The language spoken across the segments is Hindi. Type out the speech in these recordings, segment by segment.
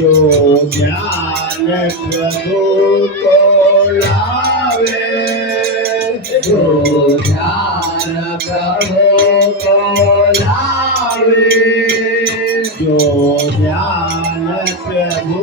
जो ज्ञान प्रभु को लावे, जो ज्ञान प्रभु को लावे, जो ज्ञान प्रभु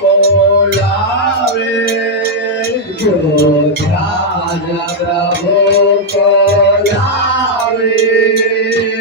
को लावे, जो ज्ञान प्रभु को लावे,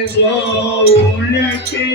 जो उनकी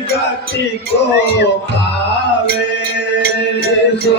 गति को पावे, जो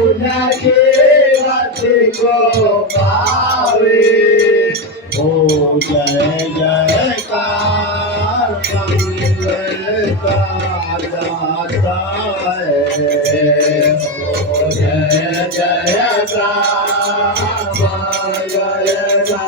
उनकी गति को पावे। ओ जय जयकार मंगल का दाता है, ओ जय जयकार मंगल का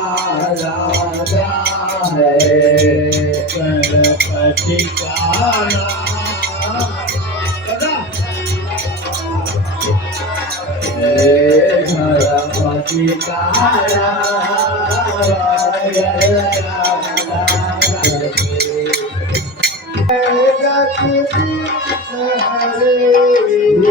दाता है। गणपति का गणपति का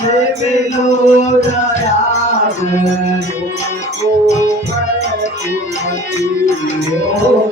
मिलो दयाल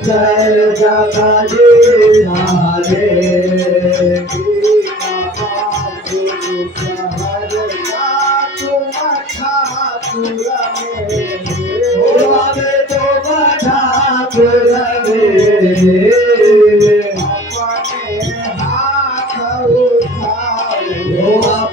जय जगदीश हरे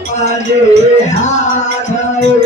अपने हाथ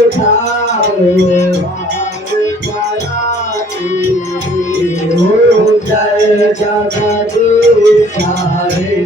उठाओ जय जगदीश हरे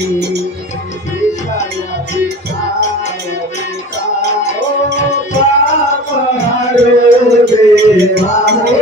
पाप हरो देवा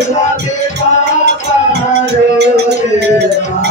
लगे पाप हरो देवा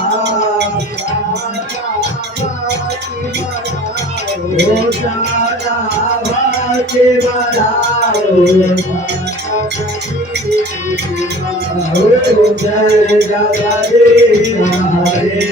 सारा भक्ति बढ़ाओ जय जगदीश हरे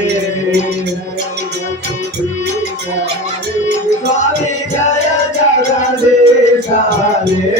स्वामी जय जगदीश हरे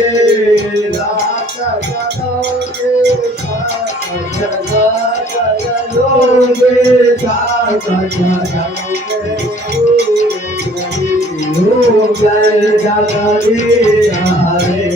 जय जगदीश हरे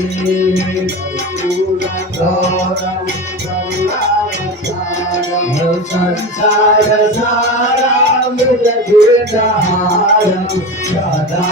संसार सारा मुझारम सदा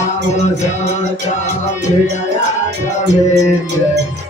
सदा विजया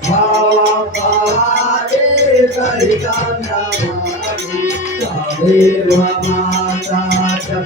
भावा पारे सहिता तमेव माता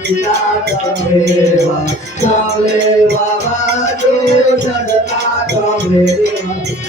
पिता तमेव तमेव मातो सदा तमेव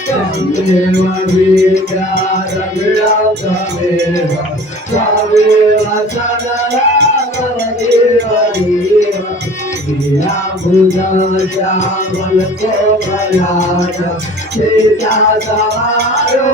तमेव विद्या तमेव तमेव सदा श्यामल को बलाज सीता सवारो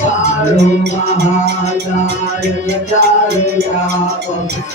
पारो महादाय चारु राम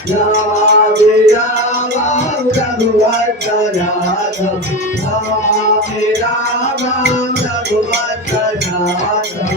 नमामि रामं रघुवंशनाथं नमामि रामं रघुवंशनाथं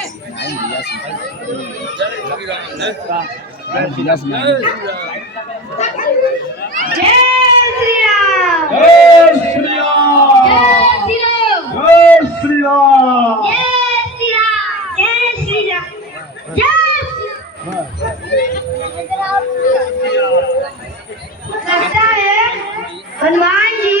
हनुमान जी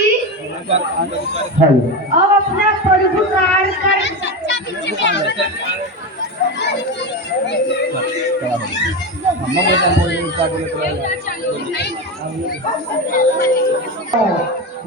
अब अपना प्रभु कार्य कर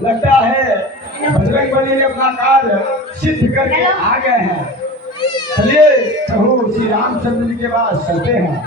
लगता है बजरंग बली ने अपना कार्य सिद्ध करके आ गए हैं। चलिए प्रभु श्री रामचंद्र जी के पास चलते हैं।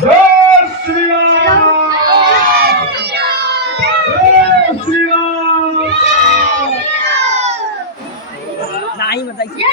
जय श्री राम, जय श्री राम। नहीं बताइए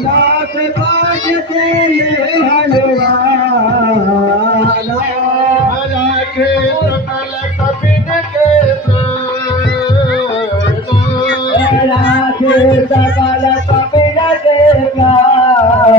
नाथ बाज के हलवाना राखे सकल कपिन के राखे सकल कपिल के प्राणा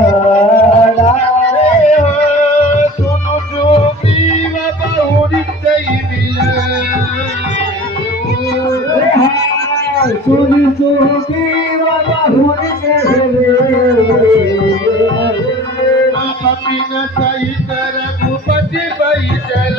सुनु जो पीव बहुरी मिले सुन सुखी बहुर के कपिन सहित रघुपति बैठल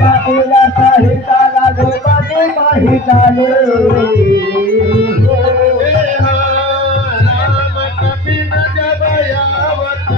कपिल सहित रघुपति महितले राम कपिन जब आवत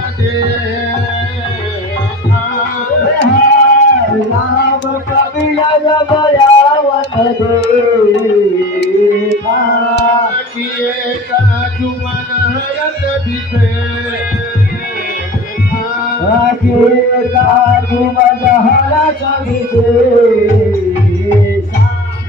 राम कपिल जब आवत देखा किए काजू मन हरत दिखे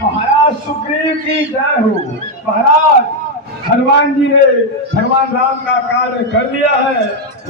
महाराज सुग्रीव की जय हो। महाराज हनुमान जी ने भगवान राम का कार्य कर लिया है,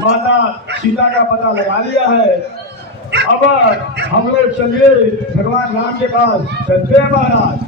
माता सीता का पता लगा लिया है। अब हम लोग चलिए भगवान राम के पास चलते हैं। महाराज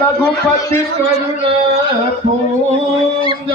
रघुपति करुणा पूंज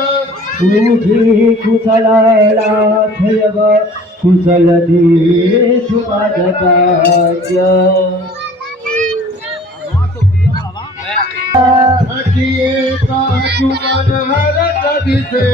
कुशल राघव कुशल दीश किए काजू मन हरत दिखे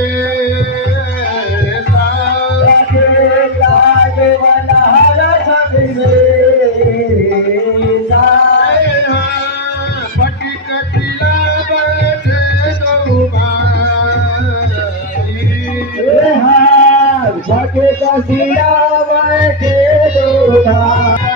पटी कटिला बैठे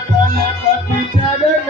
कलपति चरण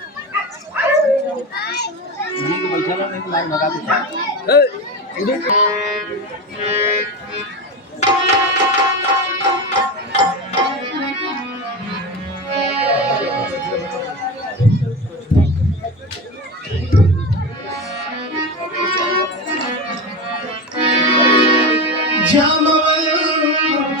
जामवंत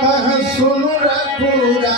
कह सुन रघुरा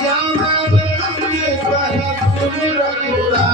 जामवंत कह सुन रघुरा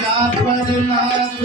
जापर नाथ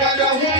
करहु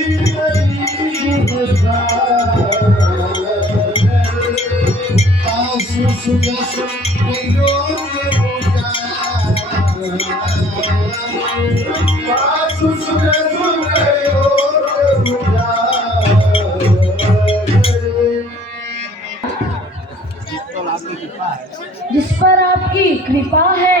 कृपा है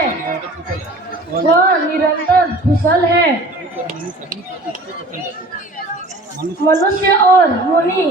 वह निरंतर कुशल है। मनुष्य और मुनि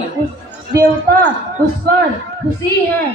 देवता उस पर खुशी है।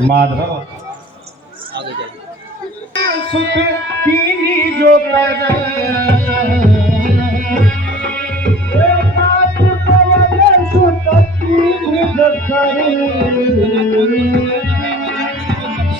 माधव सुख कीनी जो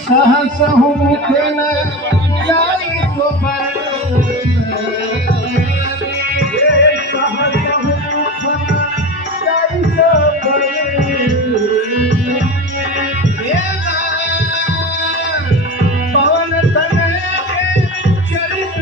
सहसहु मुखे न जाई तो पर पवन तनय चरित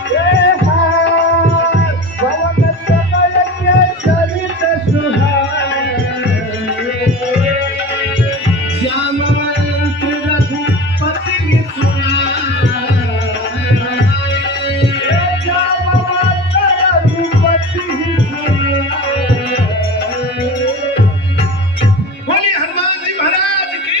बोलिए हनुमान जी महाराज की।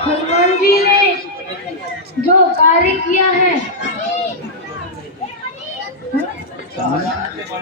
हनुमान जी ने जो कार्य किया है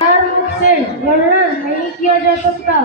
कर्म से वर्णन नहीं किया जा सकता।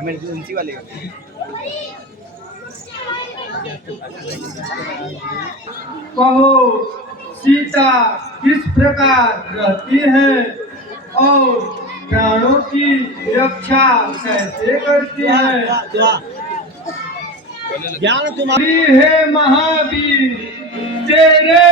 इमरजेंसी वाले कहो सीता किस प्रकार रहती है और प्राणों की रक्षा कैसे करती है। ज्ञान तुम्हारी है महावीर, तेरे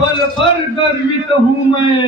बल पर गर्वित हूँ मैं,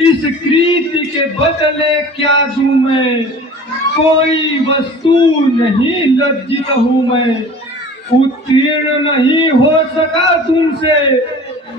इस कृति के बदले क्या दूं मैं, कोई वस्तु नहीं लज्जित हूँ मैं, उत्तीर्ण नहीं हो सका तुमसे,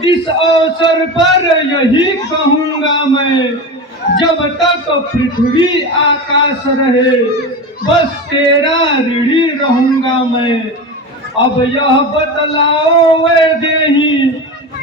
इस अवसर पर यही कहूँगा मैं, जब तक पृथ्वी आकाश रहे बस तेरा ऋणी रहूंगा मैं। अब यह बतलाओ वे देही,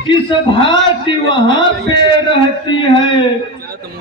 किस भांति वहाँ पे रहती है,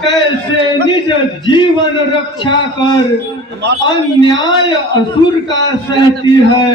कैसे निज जीवन रक्षा कर अन्याय असुर का सहती है।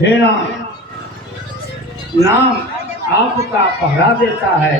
हे राम, नाम आपका पहरा देता है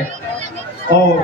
और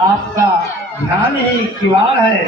आपका ध्यान ही किवाड़ है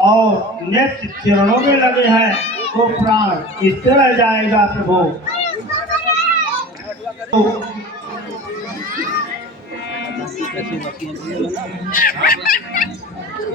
और नेत्र चरणों में लगे हैं तो प्राण किस तरह जाएगा प्रभु।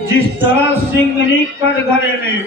जिस तरह सिंगनी कटघरे में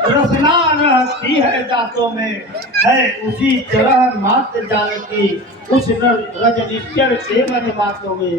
रसना रहती है दांतों में है, उसी तरह मात्र जानकी उस रजनीश्वर के मधमातों में।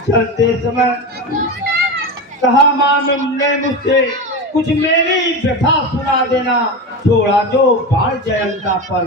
चलते समय कहा मां ने मुझसे कुछ मेरी व्यथा सुना देना, थोड़ा जो बाढ़ जयंता पर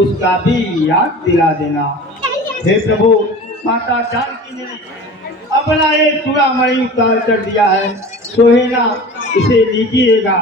उसका भी याद दिला देना। हे प्रभु, माता जानकी ने अपना एक चूड़ामणि उतार कर दिया है, सोहेना इसे लीजिएगा।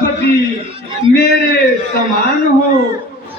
पति मेरे समान हो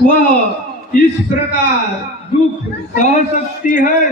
वह इस प्रकार दुख सह सकती है।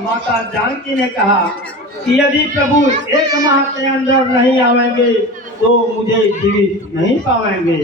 माता जानकी ने कहा कि यदि प्रभु एक माह के अंदर नहीं आवेंगे तो मुझे जीवित नहीं पाएंगे।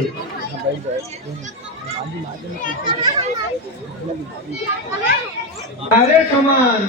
हमारे समान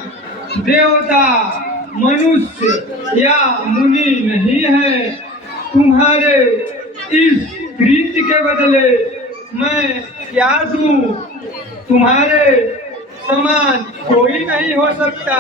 देवता मनुष्य या मुनि नहीं है, तुम्हारे इस कृत्य के बदले मैं क्या दूं, तुम्हारे समान कोई नहीं हो सकता।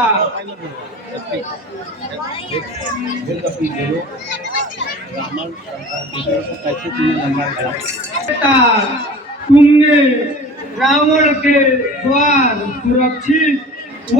तुमने रावण के द्वार सुरक्षित व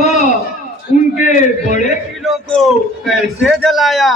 उनके बड़े किलों को कैसे जलाया।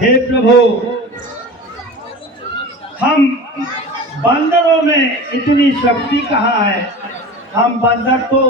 हे प्रभु, हम बंदरों में इतनी शक्ति कहाँ है, हम बंदर तो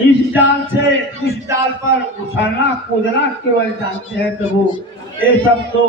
इस डाल से उस डाल पर उछलना कूदना केवल जानते हैं प्रभु। ये सब तो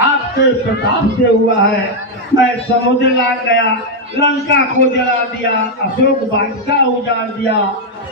आपके प्रताप से हुआ है। मैं समुद्र लाग गया, लंका को जला दिया, अशोक वाटिका उजाड़ दिया,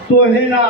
तो है ना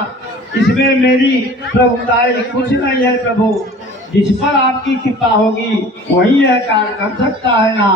इसमें मेरी प्रभुताई कुछ नहीं है प्रभु। जिस पर आपकी कृपा होगी वही यह कार्य कर सकता है ना।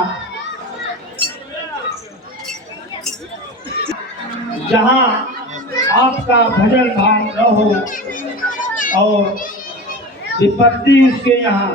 जहाँ आपका भजन भाव न हो और विपत्ति उसके यहाँ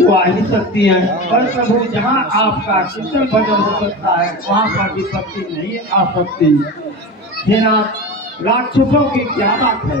वो आ ही सकती है, पर प्रभु जहाँ आपका कीर्तन भजन हो सकता है वहाँ पर विपत्ति नहीं आ सकती। हे नाथ, राक्षसों की क्या बात है।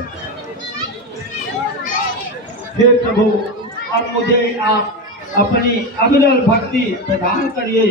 हे प्रभु, अब मुझे आप अपनी अविरल भक्ति प्रदान करिए।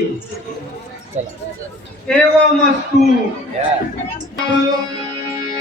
एवं अस्तु।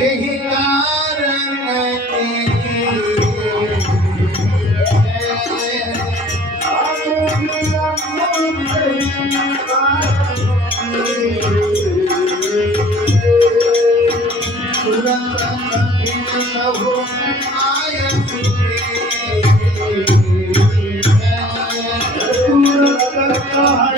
यही कारण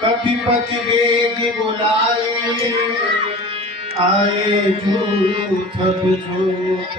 कभी पति वेग बुलाए आए झूठ झूठ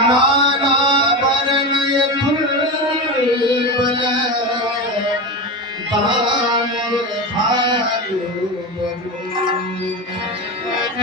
नाना वर्ण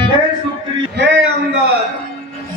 हे सुग्रीव, हे अंगद,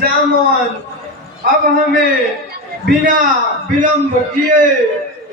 जामवन, अब हमें बिना विलंब किए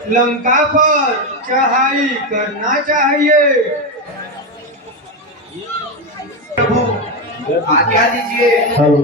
लंका पर चढ़ाई करना चाहिए। प्रभु आज्ञा दीजिए। हेलो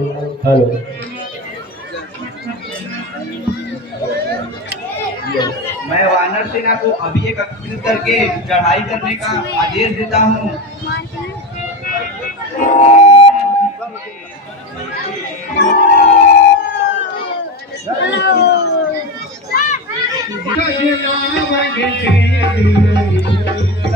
मैं वानर सेना को अभी एकत्रित करके चढ़ाई करने का आदेश देता हूँ।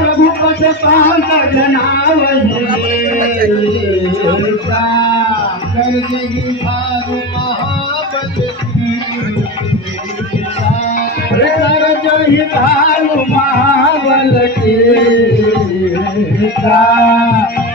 रघुपत पांत जनावहि करहि भानु महाबत करहि भानु महाबल के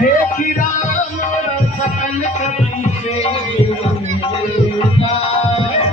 देखि राम सकल कपि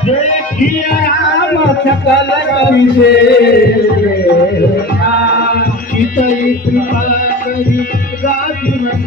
देखिए राम सकल कवि से चितई कृपा करि राजमन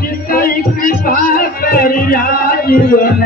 जितई कृपा करिया जीवन।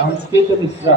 अंकित मिश्रा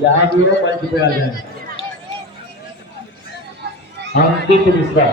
यहाँ भी हो, मंच पे आ जाए। अंकित मिश्रा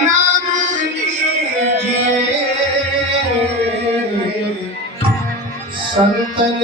नाम लीजिए संतन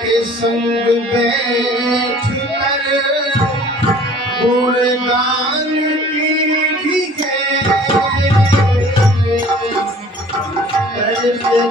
के संग बैठ कर गुणगान कीजिए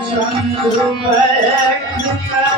संग बैठ कर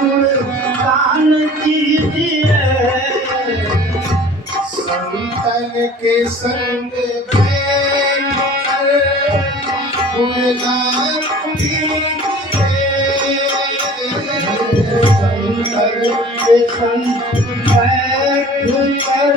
गुणगान कीजिए। संतन के संग बैठ कर गुणगान कीजिए संतन के संग बैठ कर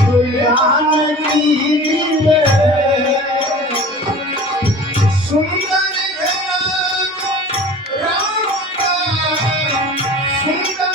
गुणगान कीजिए। सुंदर है राम का सुंदर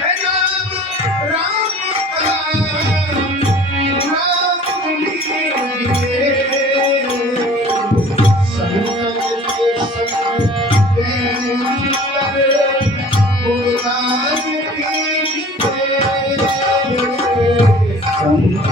है राम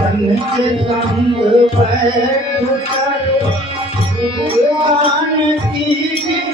तन के संग बैठकर भगवान कीजिए,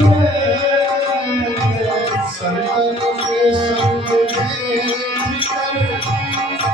संतन के संग बैठकर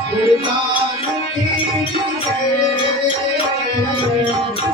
गुणगान कीजिए,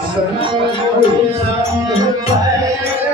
संतन के संग बैठकर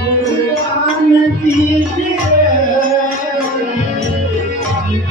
गुणगान कीजिए,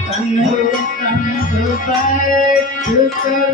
तन संग बैठकर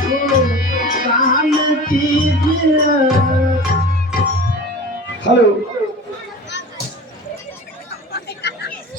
गुणगान कीजिए। हेलो,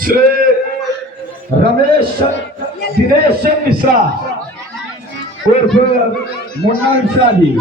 श्री रमेश दिनेश मिश्रा उर्फ मुन्ना मिश्रा जी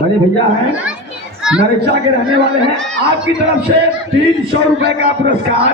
बड़े भैया हैं, नरेचा के रहने वाले हैं। आपकी तरफ से 300 रुपए का पुरस्कार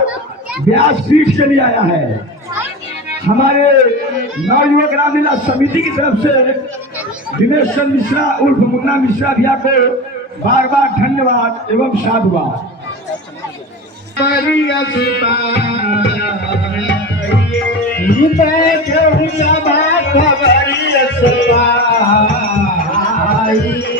व्यासपीठ के लिए आया है। हमारे नवयुवक रामलीला समिति की तरफ से दिनेश चंद्र मिश्रा उर्फ मुन्ना मिश्रा भैया को बार बार धन्यवाद एवं साधुवाद।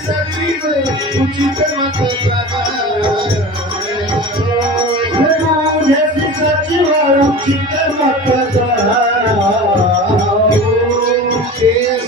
सचिव उचित मत सचिव उचित मत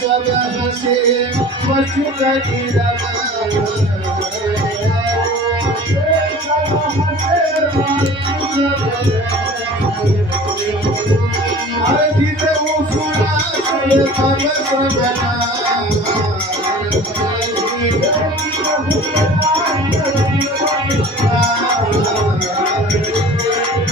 सब से पशु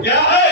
क्या है?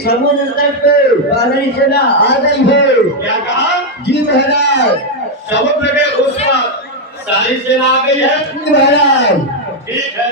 समुद्र तट पे बानरी सेना आ गई है। क्या कहा? जी महाराज। समुद्र के उस पार सारी सेना आ गई है। जी महाराज। ठीक है।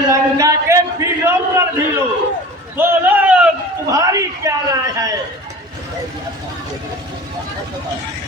लंका के पीढ़ों पर ढीलो बोलो तुम्हारी क्या राय है।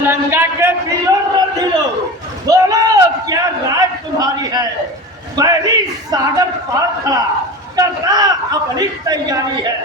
लंका के पीढ़ों पर ढीलो बोलो क्या राय तुम्हारी है। पहली सागर पार खड़ा करना अपनी तैयारी है।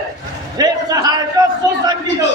हे सहायकों सुसंगीत हो,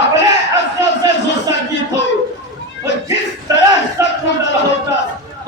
अपने अस्त्रों से सुसंगीत हो और जिस तरह शत्रु दल होता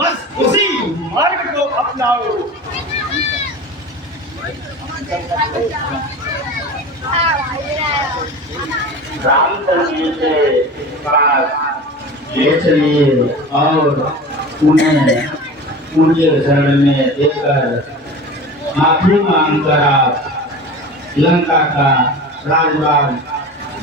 बस उसी मार्ग को अपनाओ। रामचंद्र जी के पास ले चलिए और उन्हें उनके शरण में देकर माफी मांगकर आप लंका का राजभाग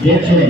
देखें।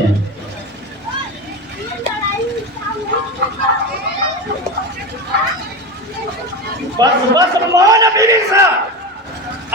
बस बस मान अभिनिशा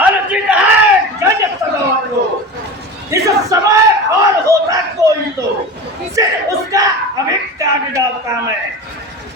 अर्जित है गज तलवार को। इस समय और होता कोई तो सिर्फ उसका अभी काट डालता मैं।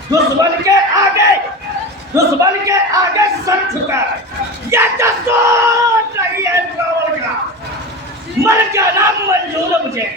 दुश्मन के आगे सर झुका यह दस्तूर नहीं है रावण का। मर जाना मंजूर मुझे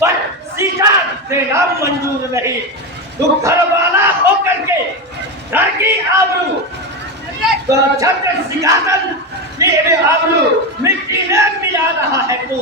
पर सीता देना मंजूर नहीं। तू घर वाला होकर के घर की आबरू तो छत्र सिंहासन तेरे आबरू मिट्टी में मिला रहा है तू।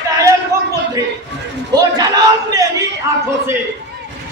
कायल को बुद्धि वो जलाओ मेरी आंखों से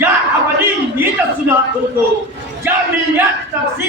या अपनी नींद सुना तुमको या मिलिया तफसी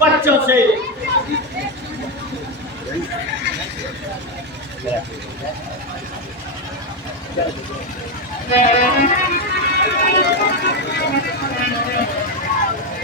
बच्चों से।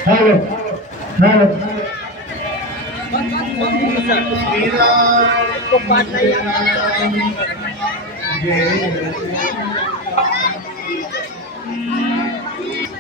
हेलो हेलो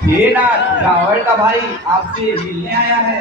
ये ना रावण का भाई आपसे मिलने आया है।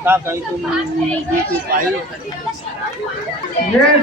ये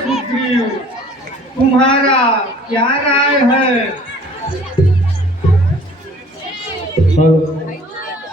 सुग्रीव, तुम्हारा क्या राय है?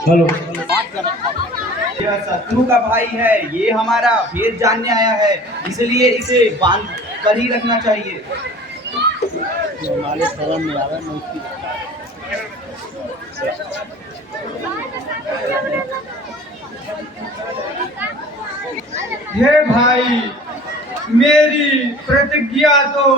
हेलो यह शत्रु का भाई है, ये हमारा भेद जानने आया है, इसलिए इसे बांध कर ही रखना चाहिए। हे भाई, मेरी प्रतिज्ञा तो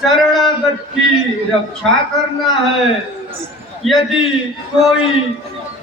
शरणागत की रक्षा करना है। यदि कोई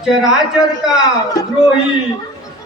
चराचर का द्रोही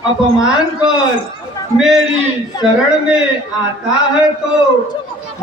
अपमान कर मेरी शरण में आता है तो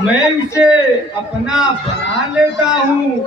मैं उसे अपना बना लेता हूँ।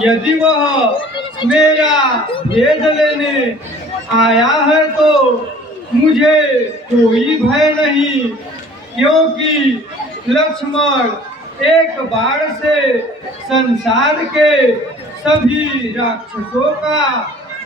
यदि वह मेरा भेद लेने आया है तो मुझे कोई भय नहीं, क्योंकि लक्ष्मण एक बाण से संसार के सभी राक्षसों का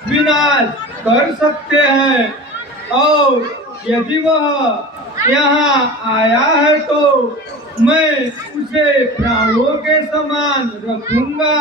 विनाश कर सकते हैं, और यदि वह यहाँ आया है तो मैं उसे प्राणों के समान रखूंगा।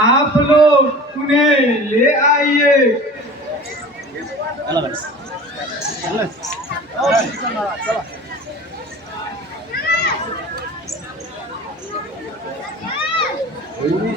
आप लोग उन्हें ले आइए।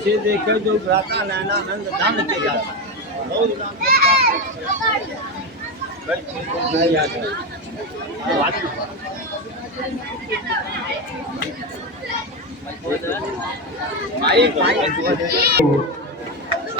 से देखे जो भ्राता नैनानंद दान के जाता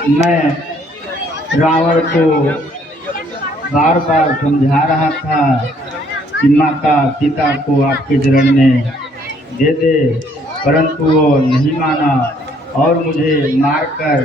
मैं रावण को बार बार समझा रहा था कि माता सीता को आपके चरण में दे दे, परंतु वो नहीं माना और मुझे मारकर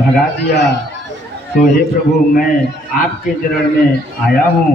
भगा दिया। तो हे प्रभु, मैं आपके चरण में आया हूँ,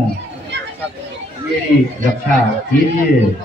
मेरी रक्षा कीजिए।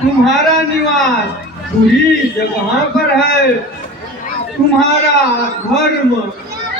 तुम्हारा निवास बुरी जगह पर है। तुम्हारा धर्म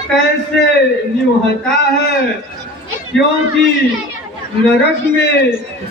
कैसे निभाता है, क्योंकि नरक में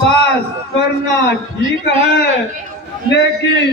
वास करना ठीक है, लेकिन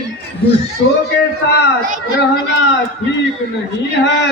दुष्टों के साथ रहना ठीक नहीं है।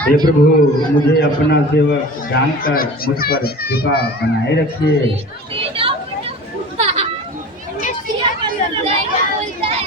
हे प्रभु, मुझे अपना सेवक जानकर मुझ पर कृपा बनाए रखिए।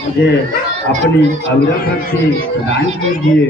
मुझे अपनी अविरत भक्ति प्रदान कीजिए।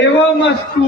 एवमस्तु।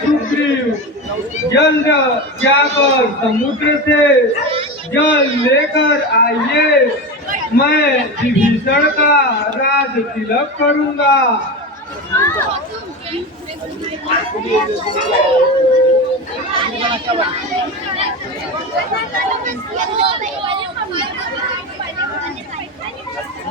सुग्रीव, जल्द जाकर समुद्र से जल लेकर आइए, मैं विभीषण का राज तिलक करूंगा।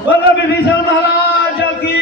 बोलो विभीषण महाराज की।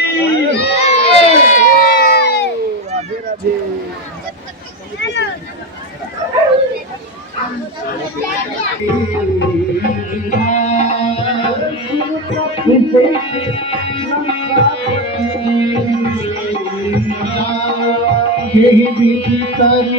यही विधि कर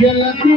जलति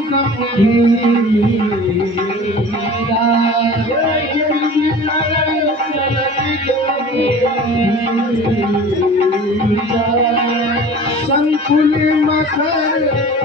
संकुल मकर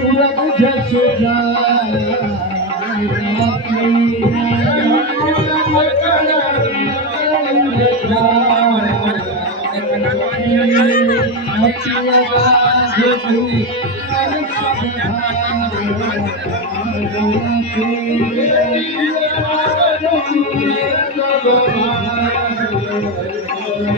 तुरग जस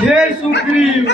हे सुग्रीव,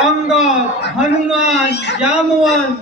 अंगद, हनुमान, जामवंत,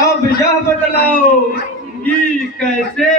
अब यह बतलाओ कि कैसे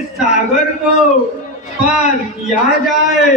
इस सागर को पार किया जाए।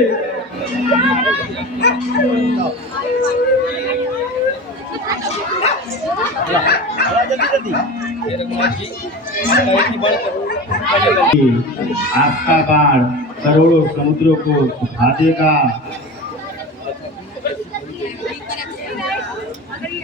आपका बाण करोड़ों समुद्रों को सुखा देगा,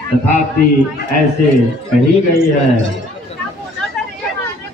तथापि ऐसे कही गई है।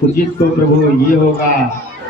उचित तो प्रभु ये होगा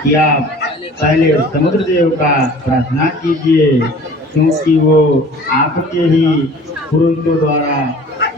कि आप पहले समुद्र देव का प्रार्थना कीजिए, क्योंकि वो आपके ही पुरुषों द्वारा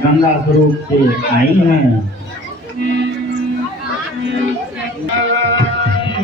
गंगा स्वरूप से आई हैं।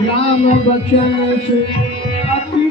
राम बचन से अति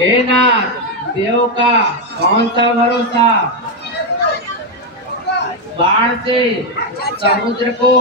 हे नाथ, देव का कौन सा भरोसा, बाण से समुद्र को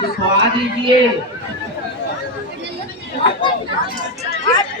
सुखवा दीजिए।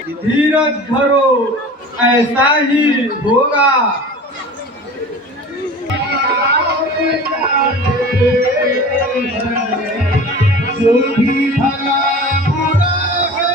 धीरज धरो, ऐसा ही होगा। जो भी भला बुरा है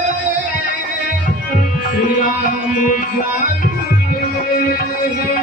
श्री राम जानते हैं।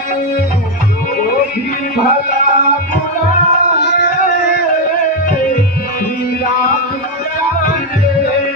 जो भी भला बुरा है श्री राम जानते हैं।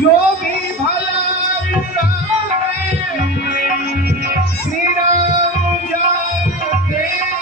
जो भी भला बुरा है श्री राम जानते हैं।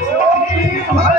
जो भी भला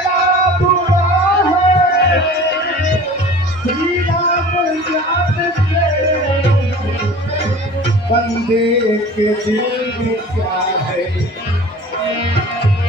बंदे के दिल में क्या है,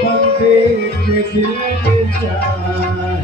बंदे के दिल में क्या है,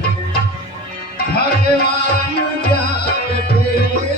भगवान जानते हैं।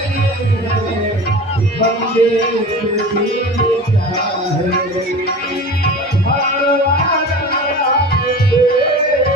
बंदे के दिल में क्या है, भगवान जानते हैं।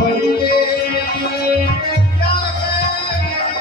बंदे के दिल में क्या है,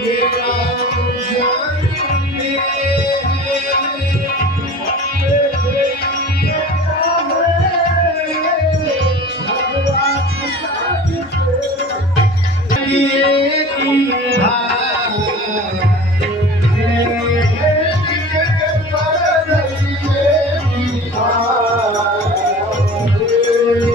मेरा जान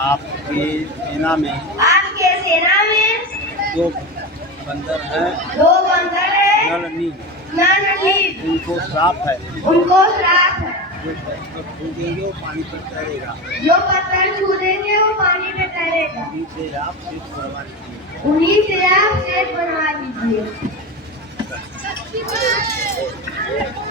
आपकी सेना में आपके सेना में दो बंदर है नलनी, उनको श्राप है, जो पत्थर छूदेंगे वो पानी पर तैरेगा, उन्हीं से आप शेष बनवा लीजिए।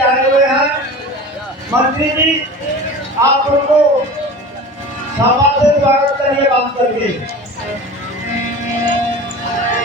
आए हुए हैं मंत्री जी, आप उनको सभा से स्वागत करिए बात करके।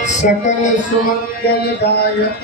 सकल सुमंगल गायक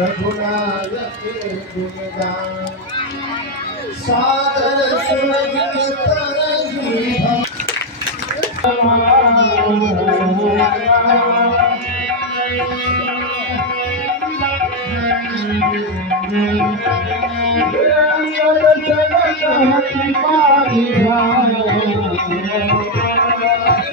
रघुनायक गुणगान सादर सुरगित तरही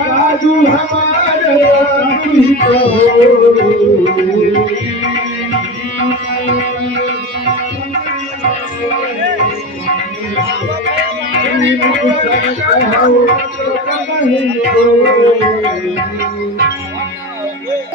राजू हमारे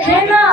सेना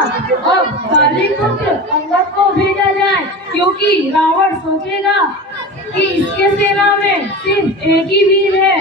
अब कालीपुत्र अंगद को भेजा जाए, क्योंकि रावण सोचेगा कि इसके सेना में सिर्फ एक ही वीर है।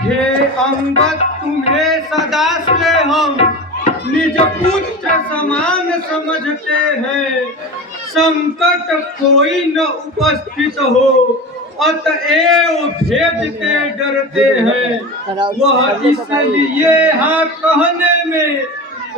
हे अंगद, तुम्हें सदा से हम निज पुत्र समान समझते हैं। संकट कोई न उपस्थित हो, अतएव भेद के डरते हैं। वह इसलिए हाँ कहने में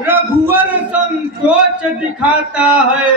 रघुवर संकोच दिखाता है।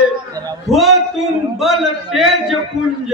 हो तुम बल तेज पुंज,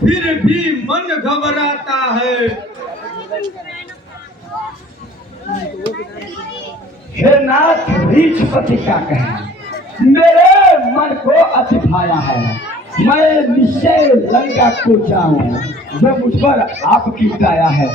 फिर भी मन घबराता है। हे नाथ रीछपति का कहना मेरे मन को अति भाया है। मैं निश्चय लंका को जाऊं, जो मुझ पर आपकी दया है।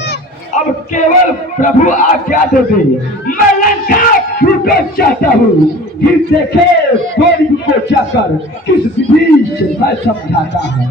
अब केवल प्रभु आज्ञा दे दे, मैं लंका छूटना चाहता हूँ। फिर देखे गोरी को जाकर किस विधि से मैं समझाता हूँ।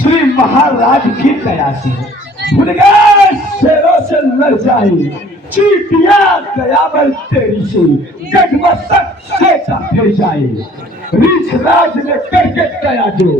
श्री महाराज की दया से भुलगा शेरों से लड़ जाए, चीटियां दयाबल तेरी से गजमस्तक सेता फिर जाए। रीछ राज ने करके दया जो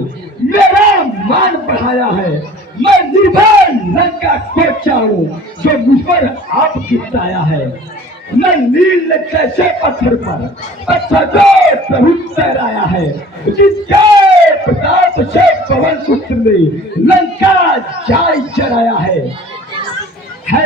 मेरा मान बढ़ाया है। मैं निर्भय लंका को चाहूं, जो मुझ पर आपकी दया है। मैं नील कैसे पत्थर पर पत्थर को प्रभु तैराया है। जिसके प्रताप से पवन पुत्र ने लंका जाय चराया है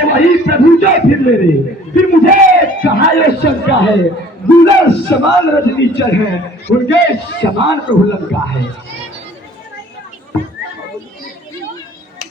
वही प्रभु जो फिर मेरे, फिर मुझे कहा यह शंका है। दूल्हा समान रजनी चढ़ है, उनके समान प्रभु लंका है।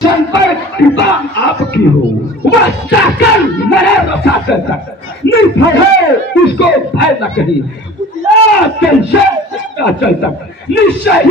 सन पर कृपा आपकी हो, वह साकर मरे रसाकर तक निर्भय है, उसको भय न कहीं। चल तक निश्चय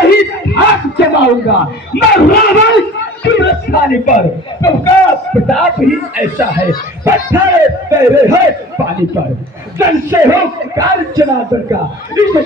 ही भाग जमाऊंगा मैं रावण की राजधानी पर। प्रभु का प्रताप ही ऐसा है, पत्थर पैरे है पानी पर। जन से हो कार्य जनार्दन का, इससे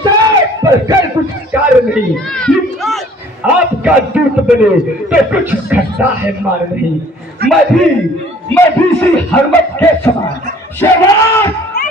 पर कर कुछ कार्य नहीं। आपका दूत बने तो कुछ घटता है मान नहीं। मैं भी सी हरमत के समान सेवा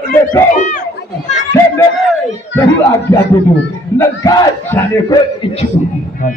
देखो। प्रभु आज्ञा दे दो, लंका जाने को इच्छुक हूँ।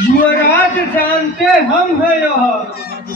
युवराज जानते हम है यह,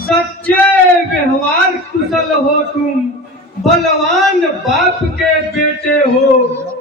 सच्चे व्यवहार कुशल हो तुम, बलवान बाप के बेटे हो,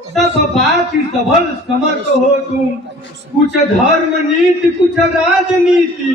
सब बात सबल समर्थ हो तुम। कुछ धर्म नीति कुछ राजनीति,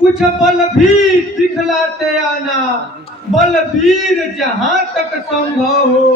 कुछ बल भी दिखलाते आना, बलवीर जहाँ तक संभव हो,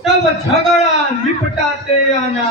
सब झगड़ा निपटाते आना।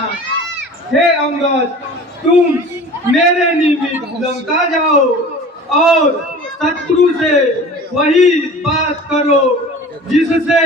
हे अंगद, तुम मेरे निमित्त लंका जाओ और शत्रु से वही बात करो जिससे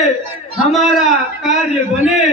हमारा कार्य बने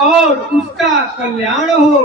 और उसका कल्याण हो।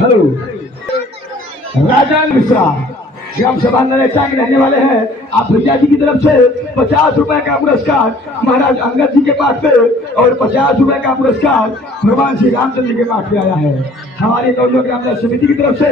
हेलो, राजा मिश्रा ग्राम सभा नरेचा के रहने वाले हैं। आप भैया जी की तरफ से 50 रुपए का पुरस्कार महाराज अंगद जी के पास पे और 50 रुपए का पुरस्कार भगवान श्री रामचंद्र जी के पास पे आया है। हमारी दोनों ग्राम समिति की तरफ से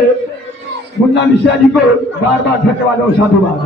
मुन्ना मिश्रा जी को बार बार धन्यवाद और साधुवाद।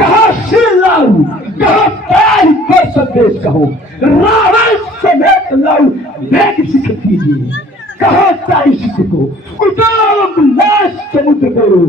कहो श्री राम, कहो संदेश कहो, रावण समेत लाऊ वेग सिख कीजिए। कहो ताई सिख को कुटुंब लाश समुद्र करो,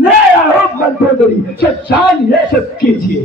ले आओ मंदोदरी सच्चाई ये सब कीजिए।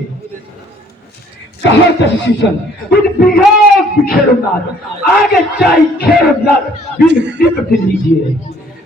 कहो तशीशन बिन बिहार बिखेरो नाथ, आगे चाई खेरो नाथ बिन निपट लीजिए।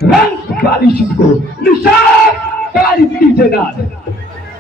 रंग काली सिख को निशान काली कीजिए नाथ,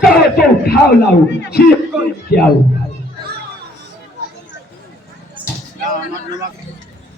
कहो तो उठाओ लाओ सिख को क्या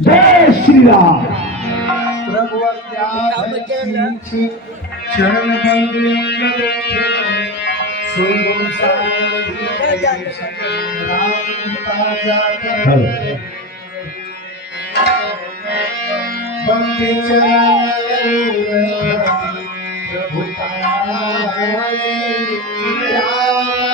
जय श्री राम।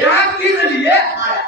यहाँ किस लिए आया?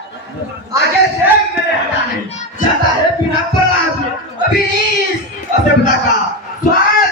आगे से मेरे हटाने चाहता है बिना प्रलाप में। अभी इस असभ्यता का स्वाद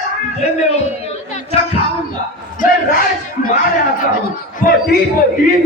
चखाऊंगा। मैं राजकुमार आता हूँ, पोटी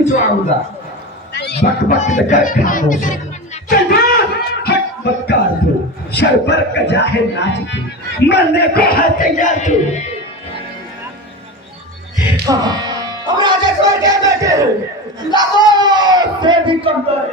चुराऊंगा। बक बक कर खामोश चंदा हट मत कर दो, सर पर कजा है नाच तू, मरने को है तैयार तू। हम राजेश्वर के बेटे लाखों से भी कम करे,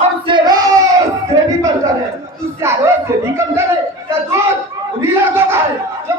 हम शेरों से भी बढ़कर है, तू चारों से भी कम करे। क्या दूध वीरों को है जो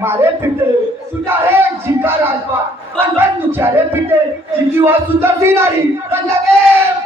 मारे पीटे सुधा है जिनका राजपाट, बन दुचारे पीटे जिनकी वह सुंदर सी नारी रंगा के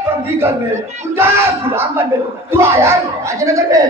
बंदी घर में उनका गुलाम बन में तू आया राजनगर में।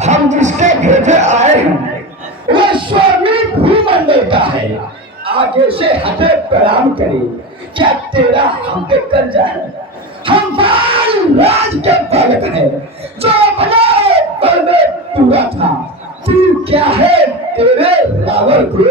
हम जिसके भेजे आए हैं वो स्वामी भूमंडल का है, आगे से हटे प्रणाम करे, क्या तेरा हम पे कर जाए। हम बाल राज के बालक है जो अपने पर में पूरा था। तू क्या है, तेरे रावण को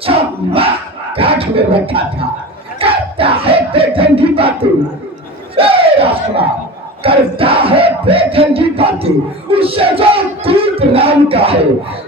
6 माह काठ में रखा था, करता है बेढंगी बातें। राष्ट्रवाद करता है बेढंगी बातें, उससे जो दूत नाम का है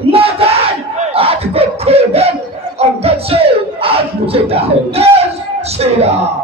नादान आंख को खोले अंदर से आग बुझेता है। श्री राम।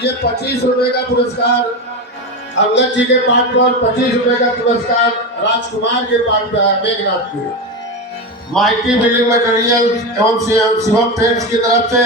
ये 25 रुपए का पुरस्कार अंगद जी के पाठ पर, 25 रुपए का पुरस्कार राजकुमार के पाठ पर है, मेघनाथ के। माइटी बिल्डिंग मटेरियल एवं शिवम पेंट्स की तरफ से,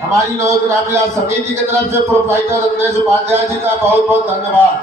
हमारी नवग्रामीण समिति की तरफ से प्रोप्राइटर रत्नेश उपाध्याय जी का बहुत बहुत धन्यवाद।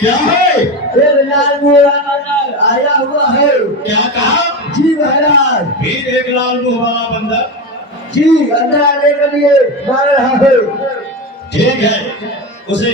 क्या है? आया हुआ है। क्या कहा जी महाराज। फिर एक लाल मुंह वाला बंदा जी अंदर आने के लिए मार रहा है। ठीक है, उसे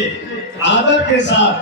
आदर के साथ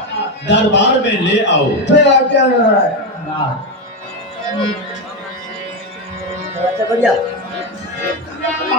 दरबार में ले आओ। तो आप क्या हो रहा है? अच्छा बढ़िया।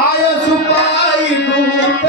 आया सुपारी रूप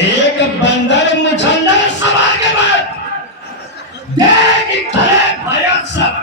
एक बंदर मुझंडा सभा के बाद देख खड़े भयक सब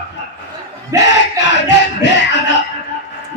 बेकायदे बेअदब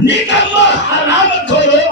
निकम्मा हराम खोरो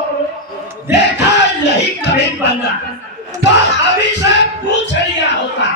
देखा यही कभी बंदा तो अभी से पूछ लिया होता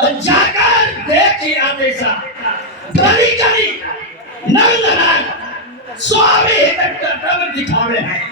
और जाकर देख ही आते सा गली गली नंदलाल स्वामी कर्तव्य दिखावे हैं।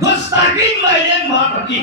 गुस्ताखी मैंने माफ की,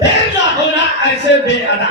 फिर ना होना ऐसे बेअदा।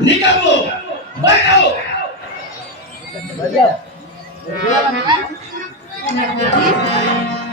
निकलो बैठो।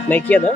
मैं किया था।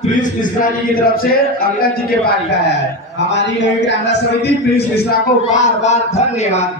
प्रिंस मिश्रा जी की तरफ से अंगद जी के पास का है। हमारी नवी ग्रामीण समिति प्रिंस मिश्रा को बार बार धन्यवाद।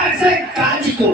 ऐसे काज को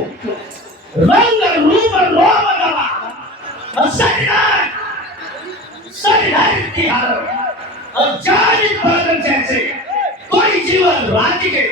रंग रूप रोम लगा और सरिदार की हालत और जानी बदन जैसे कोई जीवन राज्य के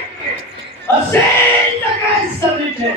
असेल तक समित है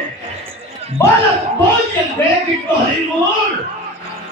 बालक बोझ बेबी कोहरी मूल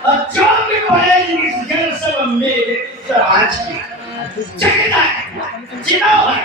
और चौकी पड़े इस जल सब मेरे समाज की चकना चिनाव है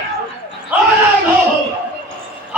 औलाद हो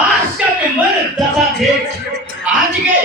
आज का के मन दशा देख आज के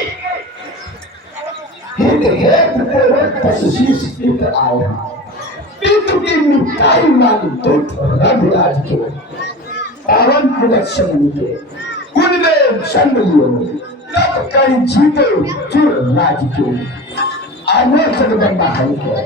पावन पुलक संग के कुल में संग लियो तब कई जीते चुर राज के आने जगदम्बा है के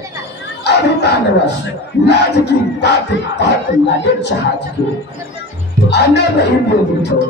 अभिमानवश लाज की बात बात लागे जहाज के आने नहीं बोल तो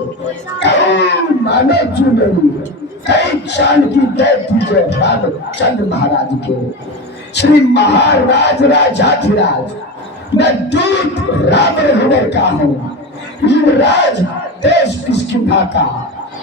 कई मानो जुमेली कई चांद की दे तुझे राम चंद्र महाराज के श्री महाराज राजाधिराज मैं दूत रावण हृदय का हूँ युवराज देश किसकिंधा का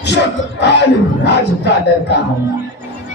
सतपाल राज का डर का हूँ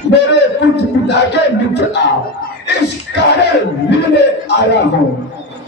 मेरे कुछ पिता के मित्र आओ इस कारण मिलने आया हूँ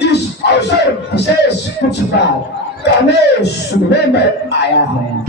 इस अवसर विशेष कुछ बात कहने सुनने में आया हूँ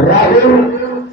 राहुल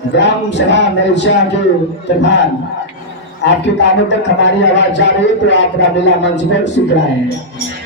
ग्राम सभा मेलचा के प्रधान आपके कानों तक हमारी आवाज जा रही है तो आप रामलीला मंच पर सीख रहे हैं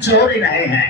जोड़ी रहे हैं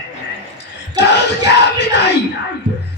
कल क्या बिनाई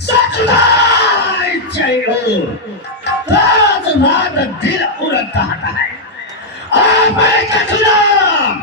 सचुदाई चाहिए रात रात दिल उड़ता कहता है आप कचुनाम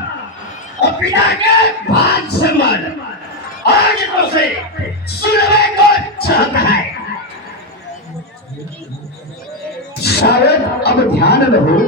और पिता के भाग से मन आज तो से सुनने को चाहता है शायद अब ध्यान रहो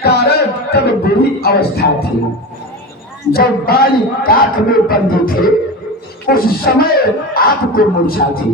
कारण तब बुरी अवस्था थी जब बाली काख में बंधे थे उस समय आपको मूर्छा थी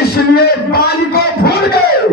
इसलिए बाली को भूल गए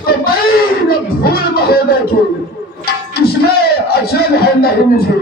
तो मैं भूल महोदय की इसमें अचल है नहीं मुझे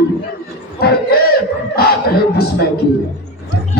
पर एक बात है विस्मय की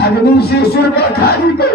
अग्नि से सूर्यखानी को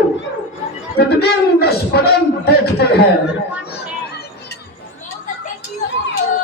प्रतिदिन स्फुटन देखते हैं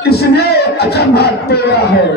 इसलिए अचंभा तेरा है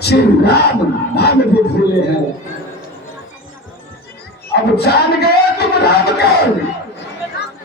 श्री राम नाम भी भूले हैं अब जान गए तुम राम कौन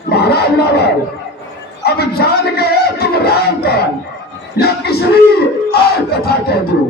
महाराज रावण अब जान गए तुम राम कौन या किसी और कथा कह दो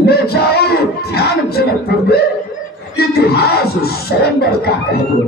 ले जाओ ध्यान जनकपुर में इतिहास स्वयंवर का कह दो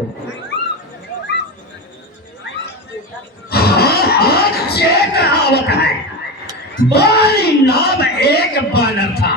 कहावत है बाली नाम एक बानर था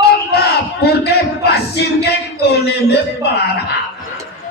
अम्बापुर के पश्चिम के कोने में पड़ा रहा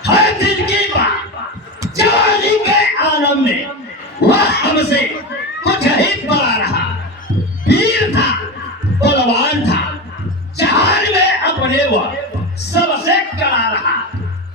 हर दिन की बात जवानी के आलम में वह हमसे कुछ ही पड़ा रहा वीर था बलवान था जहान में अपने वह सबसे कड़ा रहा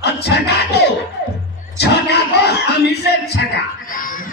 और छका तो हम ही से छका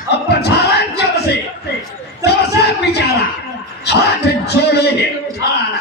और पछाड़ा जब से तब से हाथ जोड़े ही उठाना।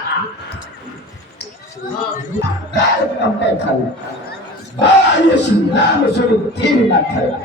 नाम स्वरूप तीन ना खड़ा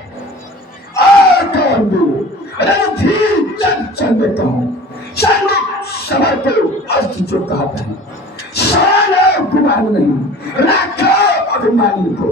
और कौन दू रणधीर चंद चंद हूँ सबर को अर्थ जो कहता है सारा गुमान नहीं राखो अभिमानी को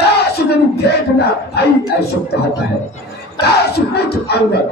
दास दिन भेजना भाई ऐसा कहता है दास पुत्र अंगद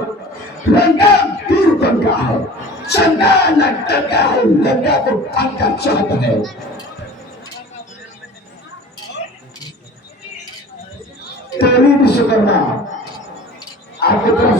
लंका वीर बन का है चंगा न टका है लंका को आका चाहता है। तेरी विश्वकर्मा आपके तरफ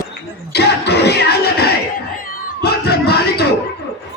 क्या तू ही अंगद है पुत्र बाली को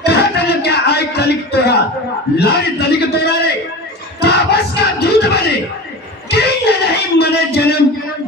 कहा तक क्या आय तलिक तोरा लाड़ी तलिक तोरा रे तापस का दूध बने किंग नहीं मने जन्म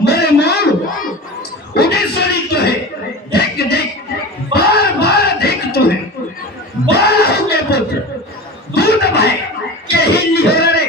मेरे मोर उदेश्वरी तो है देख देख बार बार देख तो है बाल हो के पुत्र दूध भाई के ही लिहोरा रे।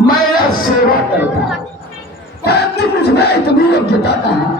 मैं सेवा करता परंतु मुझमें इतनी योग्यता कहा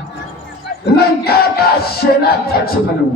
लंका का सेनाध्यक्ष बनूं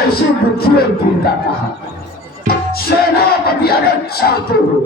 ऐसी बुद्धि और दृढ़ता कहा। सेनापति अगर चाहते हो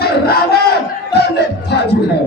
तो रावण पहले फाजिल है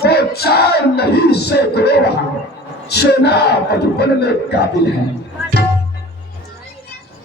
तो चार नहीं से करो वहां सेनापति बनने काबिल है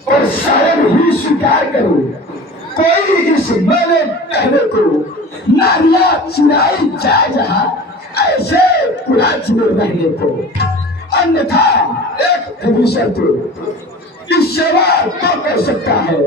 और शायद ही स्वीकार करो कोई इस मेरे कहने को नारिया चिनाई जाए जहां ऐसे कुराच में रहने को अन्यथा एक विषय तो इस सेवा तो कर सकता है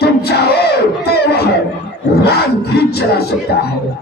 तुम चाहो तो वह राज भी चला सकता है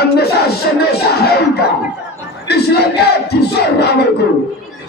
अन्यथा संदेशा है उनका इसलिए किशोर रावण को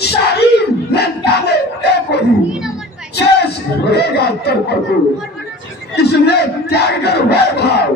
सारी लंका में एक ही शेष रहेगा उत्तर पर को इसलिए त्याग कर वैभाव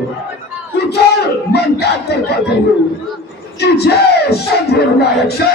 कुचल मन का उत्तर पर करो कि जय संत विनायक से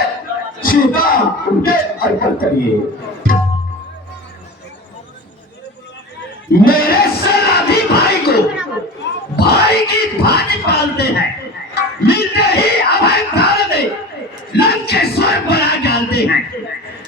सीता उनके अर्पण करिए। मेरे सलाधी भाई को भाई की भांति पालते हैं मिलते ही अभय प्राण दे लंकेश्वर बना डालते हैं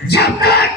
जब तक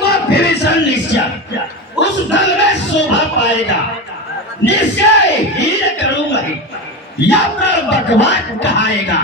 वो विभीषण निश्चय उस दल में शोभा पाएगा निश्चय हीन करूंगा ही या पर बकवास कहाएगा।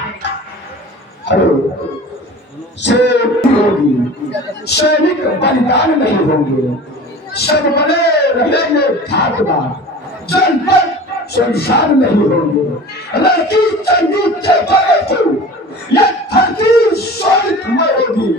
सैनिक बलिदान नहीं होंगे सब बने रहेंगे ठाकदार जनपद संसार नहीं होंगे लड़की चंडी चलते तो यह धरती सोनित में होगी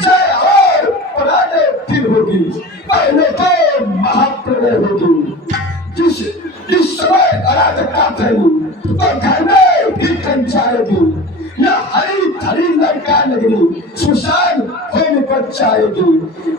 जय और पुराने फिर होगी पहले तो महाप्रलय होगी जिस समय अराजकता फैली तो घर में भी कंचाएगी यह हरी थरी लंका नगरी सुसान होने पर जाएगी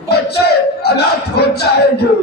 बच्चे अनाथ हो जाएंगे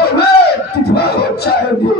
और वे विधवा हो जाएंगे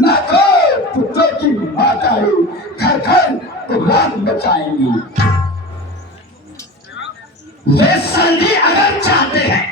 लाखों पुत्रों की माताएं घर घर को राम बचाएंगी। वे संधि अगर चाहते हैं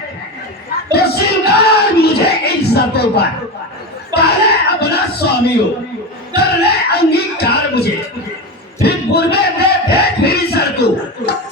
तो श्रृंगार मुझे इन शर्तों पर पहले अपना स्वामी हो कर ले अंगीकार मुझे फिर पूर्वे दे भेंट विभीषण को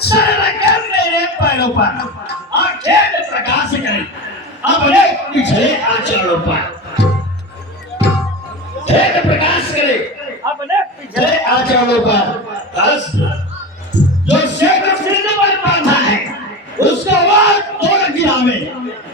सर रखकर मेरे पैरों पर और खेत प्रकाश करें अपने पिछले आचरणों पर खेत प्रकाश करे अपने पिछले आचरणों पर जो शेख सिंह पर बांधा है उसको वो तोड़ गिरावे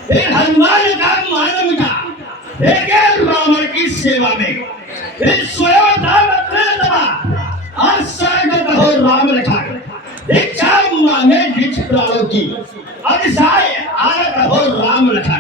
फिर हनुमान का मान मिटा रावण की सेवा में फिर स्वयं दबा और स्वर्ग हो राम रखा इच्छा मांगे निज प्राणों की अतिशय आरत हो राम रखा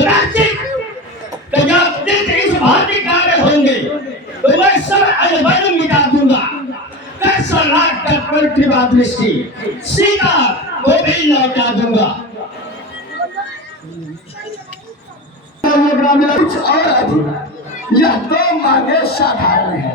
राज्य इस भांति कार्य होंगे तो मैं सब अनबन मिटा दूंगा कर कृपा दृष्टि सीता को भी लौटा दूंगा। कुछ और अधिक यह तो मांगे साधारण है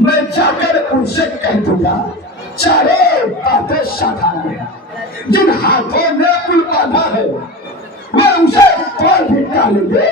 मैं जाकर उनसे कह दूंगा चारों बातें साधारण है जिन हाथों में कुल बाधा है वे उसे कौन भी डालेंगे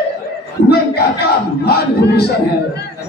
लंका का मान विभीषण है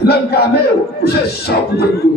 लंका में उसे सौंप देंगे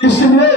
इसलिए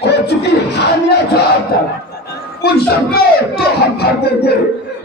हो चुकी हानियां जो अब तक उन सबको तो हम भर देंगे,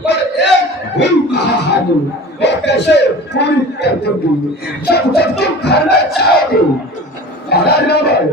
और एक भी हानि वो कैसे पूरी कर देंगे जब जब तुम घर में चाहोगे। महाराज रावण,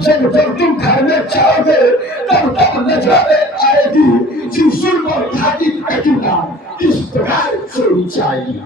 जब जब तुम घर में चाहोगे तब तब नजर आएगी त्रिशूल और घाटी कटुका इस प्रकार चोरी जाएगी।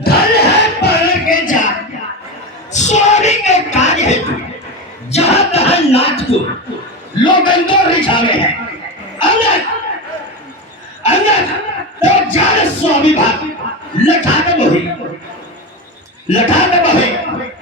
धन है पढ़ के जान, स्वामी के कार्य हेतु जहां तहां नाच को लोगन को रिझावे हैं। अंगद तो जान स्वामी भाग लठाक मोहे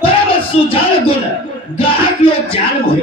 परम सुजान गुण ग्राहक लोग जान मोहे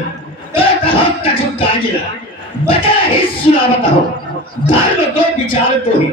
कहो कछु काजना बचा ही सुनावत हो धर्म को विचार तो ही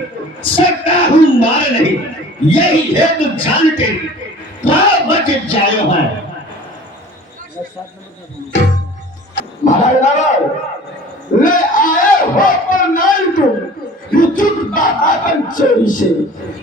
सकता हूँ मार नहीं यही हेतु जानते बच जायो है। महाराज रावण ले आए हो पर नाई तुम विद्युत बाधापन चोरी से,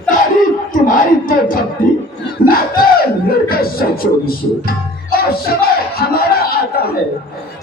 तारीफ तुम्हारी तो भक्ति लाते लड़के से चोरी से। और समय हमारा आता है,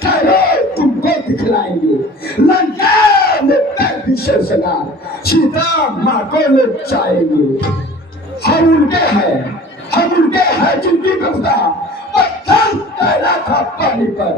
ठहरो तुमको दिखलाएंगे लंका में तक विशेषणार सीता माँ को ले जाएंगे। हम उनके हैं जिनकी कविता पत्थर तैरा था पानी पर,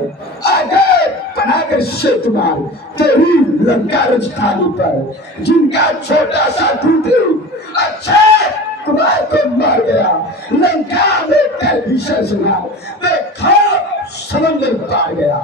आगे बनाकर शेतुमार तेरी लंका राजधानी पर, जिनका छोटा सा दूध अच्छे कुमार को मार गया लंका में तय विशेषणार देखो समंदर पार गया।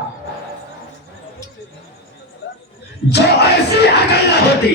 जो ऐसी अकल न होती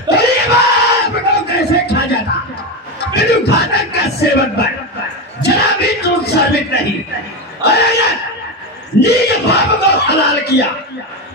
तो ये बाप को कैसे खा जाता। बिनु घातक का सेवन पर जरा भी तुम साबित नहीं। अरे नीच बाप को हलाल किया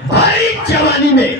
भारी जवानी में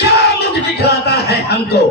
क्या मुख दिखलाता है हमको।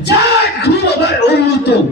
जा घूम भर उल्लू तुम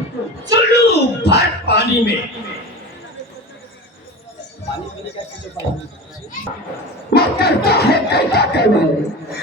चुल्लू भर पानी में। वो करता है कैसा करना है,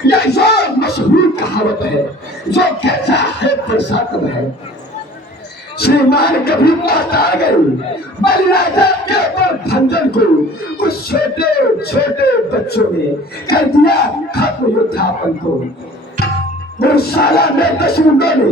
यह जो मशहूर कहावत है जो कैसा है प्रसाद है। श्रीमान कभी बात आ गई बलिराजा के ऊपर भंजन को कुछ छोटे छोटे बच्चों ने कर दिया खत्म युद्धापन को। साला में दशमुंडों ने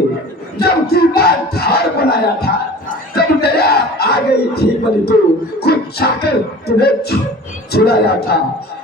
जब दीवार धार बनाया था तब दया आ गई थी बलि को खुद जाकर तुम्हें छुड़ाया था।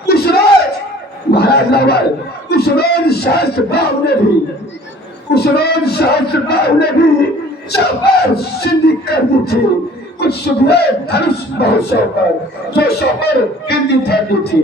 उस रोज महाराज रावण, उस रोज शास्त्र बाहु ने भी चौपर सिद्धि कर दी थी। कुछ सुबह धनुष महोत्सव पर जो सौपर गिनती ठहरी थी।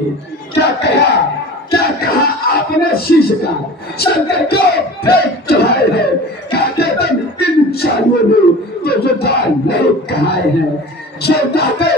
क्या कहा आपने शीश का शंकर को फेंक चढ़ाए हैं। कहते तक इन चालियों ने तो जो दान नहीं कहाए हैं। जाते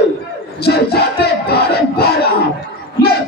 बारंबार आप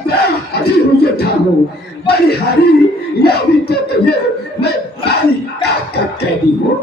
मैं हरी हुई था हूँ बलिहारी यह भी तो कहिए मैं बाली का कैदी हूँ।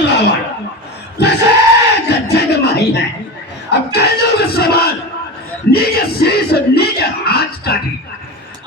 रावण जग माही है अब कलयुग समान निज शीश निज हाथ काटी।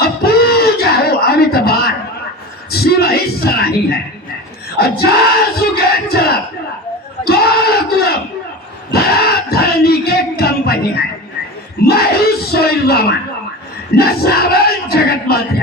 अब पूजा हो अमित बार शिव ही सराही है। जा सुखे चला तुरम भरा धरनी के कंपनी है। मैं सोई रावण न सावन जगत मध्य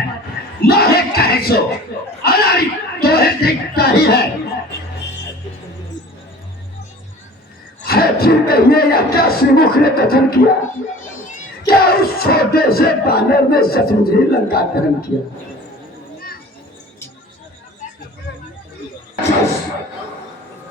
मोहे कहे सो अनारी तोहे दिखता ही है। फिर कहिए या क्या श्रीमुख ने कथन किया, क्या उस छोटे से बानर ने सचमुच ही लंका दहन किया।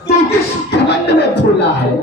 तू किस घमंड में फूला है,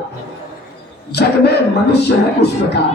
जग में मनुष्य है उस प्रकार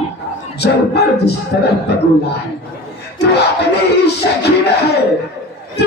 जल पर जिस तरह बदूला है। तू अपनी इस सखी में है, तू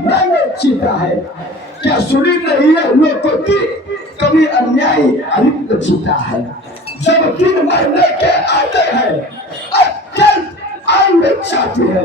मैंने जीता है। क्या सुनी नहीं है लोकोक्ति कभी अन्यायी अरिक्त जीता है। जब दिन मरने के आते हैं अत्यंत आने चाहती है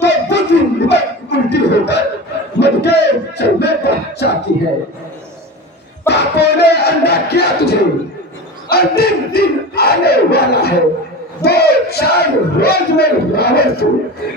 तो बुद्धि उल्टी होकर मर के चलने पर जाती है। पापों ने अंधा किया तुझे, अंतिम दिन आने वाला है। 2-4 रोज में रावण को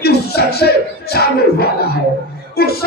इस शक से छाने वाला है। उस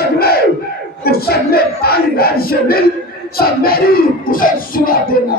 शक में पानी राज से मिल सब मेरी उसे सुना देना।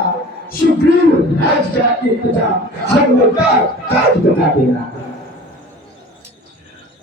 सुग्रीव राज का इंतजाम हम लोग का काज बता देना।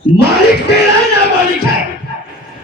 मालिक तेरा ना मालिक है,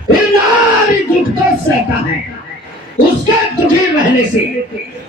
फिर नारी दुख तो सहता है। उसके दुखी रहने से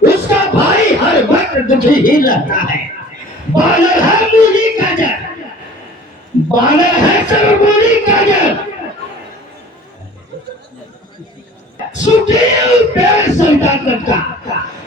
उसका भाई हर वक्त दुखी ही रहता है। बानर है मूली का जड़, बानर है सब मूली का जड़। सुग्रीव पेड़ सौदागर का,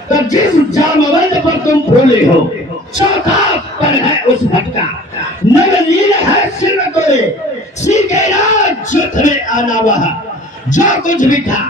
तो जिस जामवंत पर तुम फूले हो, चौथा पर है उस भटका। नवनील है सिर तोड़े, सीखेगा युद्ध में आना वह। जो कुछ भी था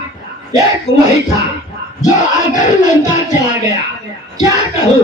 एक वही था, जो आकर लंका चला गया। क्या कहूँ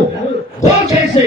धोखे से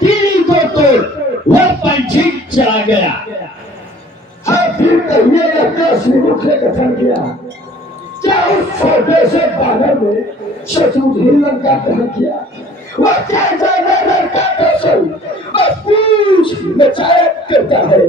तीली को तोड़ वो पंछी चला गया। फिर कहिए अपना श्रीमुख ने कथन किया, क्या उस छोटे से बानर ने शत्रुघ्न लंका दहन किया? वह क्या जाने लंका कौशल, बस पूछ नचाया करता है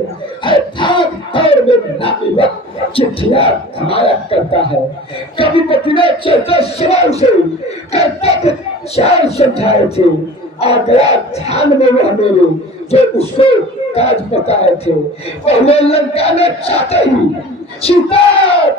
धाक दौड़ में नामी वक्त चिट्ठियां हमारा करता है। कभी पति ने चलते शिवान से कर्तव्य चार समझाए थे, आ गया ध्यान में वह मेरे जो उसको काज बताए थे। पहले लंका में चाहते ही सीता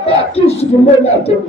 बाकी सुनेगा तुम,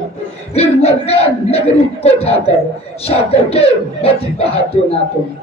फिर लंका नगरी को उठाकर सागर के मध्य बहा देना तुम।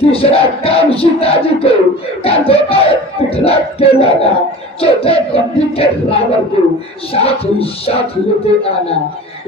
तीसरा काम सीता जी को कंधों पर बिठा के लाना, चौथे बंदी के रावण को साथ लेते आना।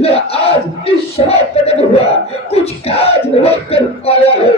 यह आज इस समय तक हुआ कुछ काज नहीं कर पाया है,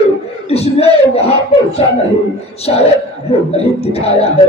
इसलिए वहां पहुंचा नहीं, शायद वो नहीं दिखाया है।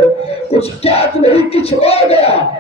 कुछ क्या नहीं कुछ हो गया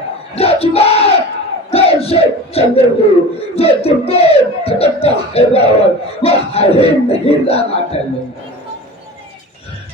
से चंद्र को जो तुमको भटकता है रावण, वह है नहीं रामाटल में।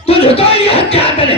तुझको यह क्या करे,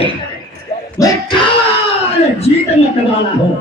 मैं काल जीत मत वाला हूँ,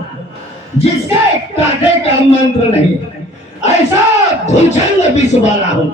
जिसके काटे का मंत्र नहीं, ऐसा भुजंग विष वाला हूँ।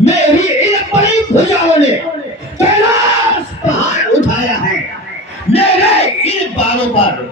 मेरी इन बड़ी भुजाओं ने कैलाश पहाड़ उठाया है, मेरे इन बालों पर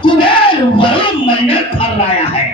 कुबेर वरुण मंडल फहराया है।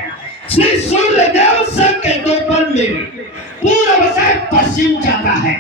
श्री सूर्य देव संकेतों पर मेरे पूर्व से पश्चिम जाता है,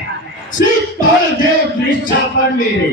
श्री पवन देव पृष्ठा पर मेरे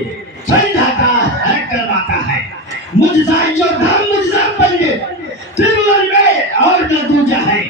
समझाता है करवाता है। मुझसा योद्धा मुझसा पंडित त्रिभुवन में और न दूजा है,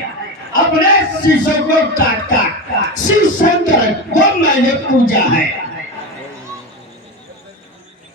अपने शिष्यों को काट काट शिव शंकर को मैंने पूजा है।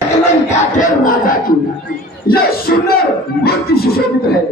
राजा की यह सुंदर मूर्ति सुशोभित है,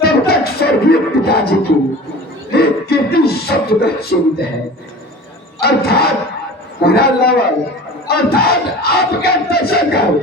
तब तक स्वर्गीय पिताजी की एक कीर्ति शब्द सुनित है, अर्थात रावण, अर्थात आपका दर्शन कर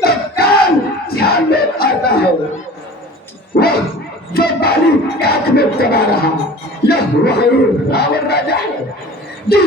तत्काल ध्यान में आता है। वह जो बाली काक में दबा रहा, यह वही रावण राजा है। जिस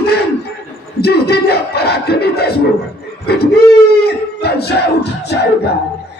दिन यह पराक्रमी दशमुख पृथ्वी पर से उठ जाएगा,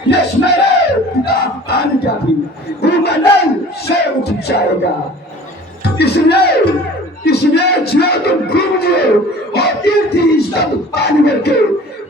यश मेरे पिता पानी का भी भूमंडल से उठ जाएगा। इसलिए जो तुम घूम गए और तीर्थी सब पानी करके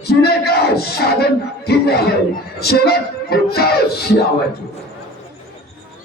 जीने का साधन दिया है, सेवक उत्साह सियावत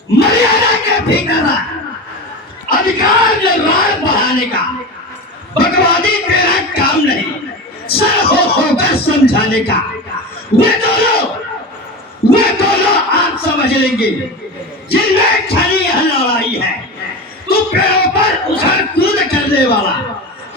मर्यादा के भीतर अधिकार राज बढ़ाने का बकवादी तेरा काम नहीं, सर होकर समझाने का। वे दोनों आप समझ लेंगे जिनमें खड़ी यह लड़ाई है। तू पेड़ों पर उछल कूद करने वाला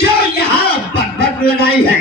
क्यों यहाँ बटबट लगाई है?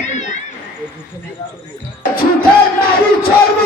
झूठे नारी चोर,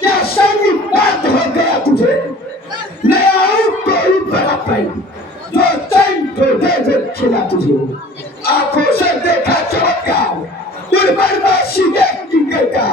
क्या सही बात हो गया तुझे? ले आऊं कोई बड़ा पैन जो चैन को दे खिला तुझे। आंखों से देखा चमत्कार उन बदमाशी के टिंगर का,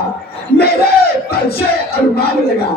मेरे पर से अनुमान लगा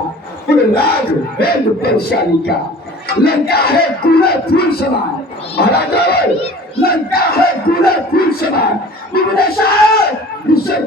उन राग वेद परेशानी का। लंका है कूड़े फूल समान, महाराजा लंका है कूड़े फूल समान,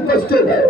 बचते हैं।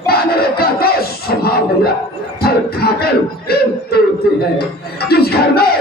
बानरों का तो स्वभाव भैया थल खाकर तोड़ते हैं। जिस घर में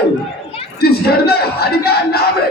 जिस घर में हरि का नाम है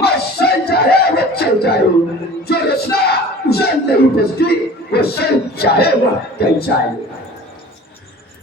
वह सही चाहे वो चल जाए, जो रचना उसे नहीं बचती वो सही चाहे वह कहीं जाए।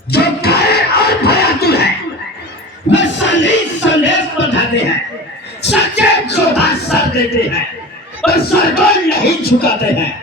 जो कायर और भयातुर है वे संदेश बढ़ाते हैं, सच्चे जोधा सर देते हैं और सर को नहीं झुकाते हैं।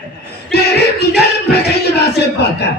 तेरी तुझे प्रगल्भा से बढ़कर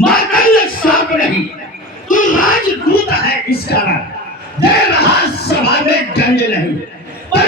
मार्कंड सांप नहीं, तू राजदूत है इस कारण दे रहा सभा में दंड नहीं। पर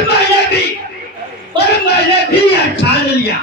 मैंने भी यह ठान लिया,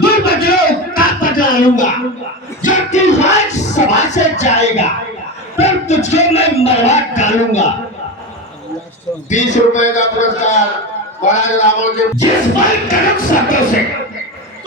दुर्बचनों का बदला लूंगा। जब तू राज सभा से जाएगा तब तुझको मैं मरवा डालूंगा। 30 रुपए का पुरस्कार महाराज रावण के। जिस पर कड़क शब्दों से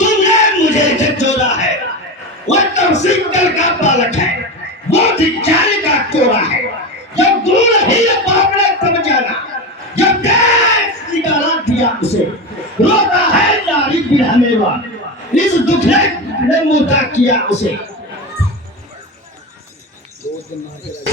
तुमने मुझे जोड़ा है वह तमसिंकर का बालक है, वो धिक्कारी का कोरा है। जब दूर ही बाप ने तब जाना, जब देश निकाला दिया उसे, रोता है नारी बिरहनेवा, इस दुखने ने मुद्दा किया उसे।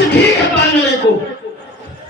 भीख बांधने को,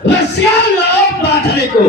रस्सियां लाओ बांधने को,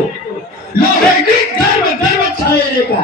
लोहे की गर्व छाने का,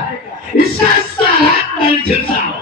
इसका सारा तन झुकाओ,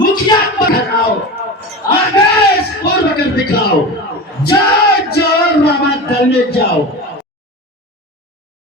मुखिया पर हटाओ, आदेश पूर्व कर दिखाओ, जाओ रामा दल में जाओ।